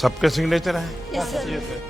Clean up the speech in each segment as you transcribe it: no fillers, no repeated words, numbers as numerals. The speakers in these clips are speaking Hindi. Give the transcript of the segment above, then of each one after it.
सबके सिग्नेचर है? Yes sir.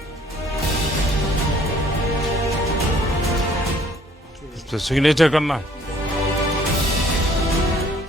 तो सिग्नेचर करना है।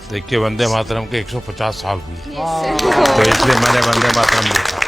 देखिए वंदे मातरम के 150 साल हुए, तो इसलिए मैंने वंदे मातरम लिखा।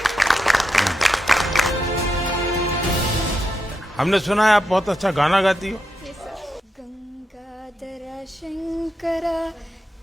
हमने सुना है आप बहुत अच्छा गाना गाती हो। गंगाधर शंकर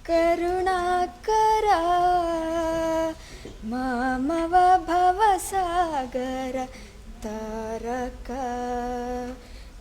करुणाकरा मामव भवसागर तारका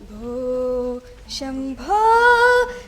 भो शंभो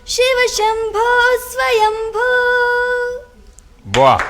शिव शंभो स्वयंभो। वाह!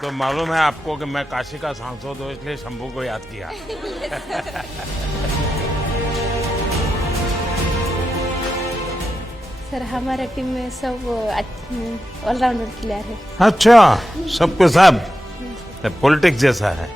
तो मालूम है आपको कि मैं काशी का सांसद हूँ, इसलिए शंभू को याद किया। सर हमारा टीम में सब ऑलराउंडर प्लेयर है। अच्छा, सबके सब पॉलिटिक्स जैसा है,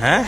हैं?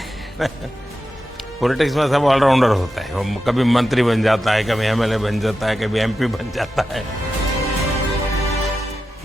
पॉलिटिक्स में सब ऑलराउंडर होता है। वो कभी मंत्री बन जाता है, कभी एमएलए बन जाता है, कभी एमपी बन जाता है।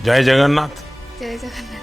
जय जगन्नाथ। जय जगन्नाथ।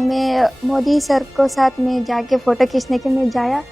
मैं मोदी सर को साथ में जाके फोटो खींचने के लिए जाया,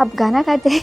आप गाना गाते हैं।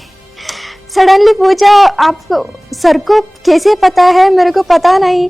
सडनली पूछा आपको सर को कैसे पता है, मेरे को पता नहीं,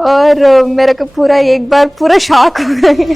और मेरे को पूरा एक बार पूरा शॉक हो गई।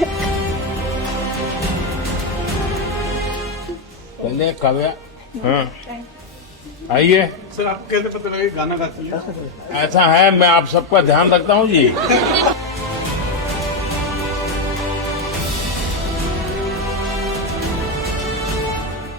पहले काव्या, हाँ आइए। सर आपको कैसे पता लगा कि गाना गाती है? ऐसा है, मैं आप सबका ध्यान रखता हूँ जी।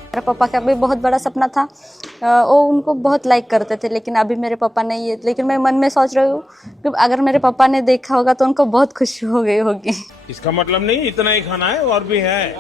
मेरे पापा का भी बहुत बड़ा सपना था, वो उनको बहुत लाइक करते थे, लेकिन अभी मेरे पापा नहीं है। लेकिन मैं मन में सोच रही हूँ कि अगर मेरे पापा ने देखा होगा तो उनको बहुत खुशी हो गई होगी। इसका मतलब नहीं इतना ही खाना है, और भी है।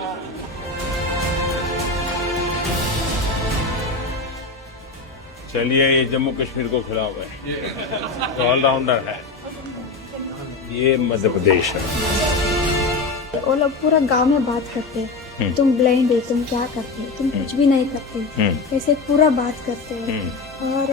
चलिए, ये जम्मू कश्मीर को खिलाओ गए, तो ऑलराउंडर है। ये मध्य प्रदेश है। वो लोग पूरा गांव में बात करते हैं, तुम ब्लाइंड हो, तुम क्या करते हो, तुम कुछ भी नहीं करते, ऐसे पूरा बात करते हैं। और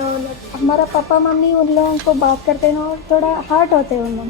हमारा पापा मम्मी उन लोगों को बात करते हैं और थोड़ा हार्ट होते हैं उन लोग।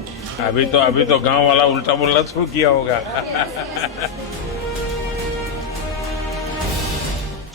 अभी तो गांव वाला उल्टा बोलना शुरू किया होगा।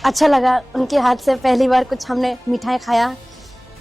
अच्छा लगा उनके हाथ से पहली बार कुछ हमने मिठाई खाया,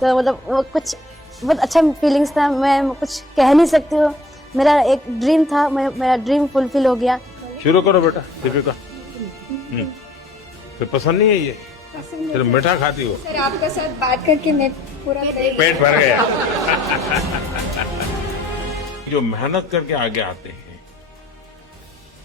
तो मतलब वो कुछ बहुत अच्छा फीलिंग्स था। मैं कुछ कह नहीं सकती हूँ, मेरा एक ड्रीम था, मेरा ड्रीम फुलफिल हो गया। शुरू करो बेटा, दीपिका। तो पसंद नहीं है ये? फिर मीठा खाती हो? सर आपके साथ बात करके मैं पूरा पेट भर गया। जो मेहनत करके आगे आते हैं,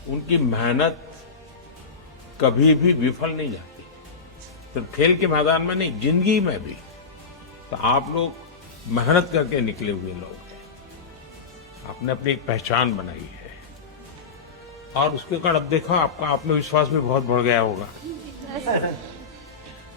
उनकी मेहनत कभी भी विफल नहीं जाती। सिर्फ खेल के मैदान में नहीं, जिंदगी में भी। तो आप लोग मेहनत करके निकले हुए लोग हैं, आपने अपनी एक पहचान बनाई है, और उसके कारण अब देखो आपका आत्मविश्वास भी बहुत बढ़ गया होगा।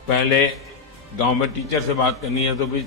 पहले गांव में टीचर से बात करनी है तो भी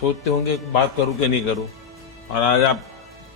सोचते होंगे बात करूं कि नहीं करूं, और आज आप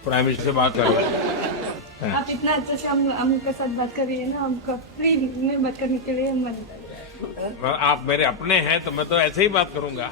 प्राइम मिनिस्टर से बात करो। आप इतना अच्छे से हम के साथ बात कर रही है ना, हमको फ्री में बात करने के लिए मन कर रहा है। आप मेरे अपने हैं तो मैं तो ऐसे ही बात करूंगा।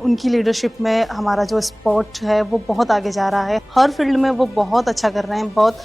उनकी लीडरशिप में हमारा जो स्पोर्ट है वो बहुत आगे जा रहा है। हर फील्ड में वो बहुत अच्छा कर रहे हैं, बहुत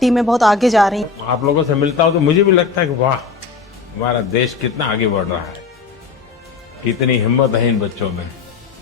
टीमें बहुत आगे जा रही हैं। आप लोगों से मिलता हूं तो मुझे भी लगता है कि वाह, हमारा देश कितना आगे बढ़ रहा है, कितनी हिम्मत है इन बच्चों में।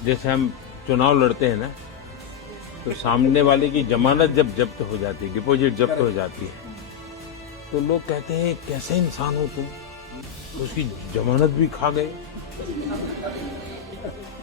जैसे हम चुनाव लड़ते हैं ना, तो सामने वाले की जमानत जब जब्त हो जाती है, डिपॉजिट जब्त हो जाती है, तो लोग कहते हैं कैसे इंसान हो तुम, उसकी जमानत भी खा गए।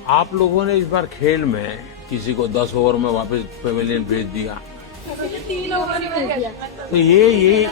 आप लोगों ने इस बार खेल में किसी को 10 ओवर में वापस पेविलियन भेज दिया, तो ये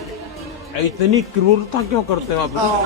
इतनी क्रूरता क्यों करते हो आप लोग?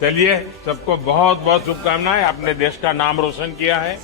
चलिए, सबको बहुत बहुत शुभकामनाएं। आपने देश का नाम रोशन किया है,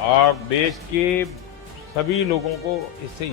और देश के सभी लोगों को इससे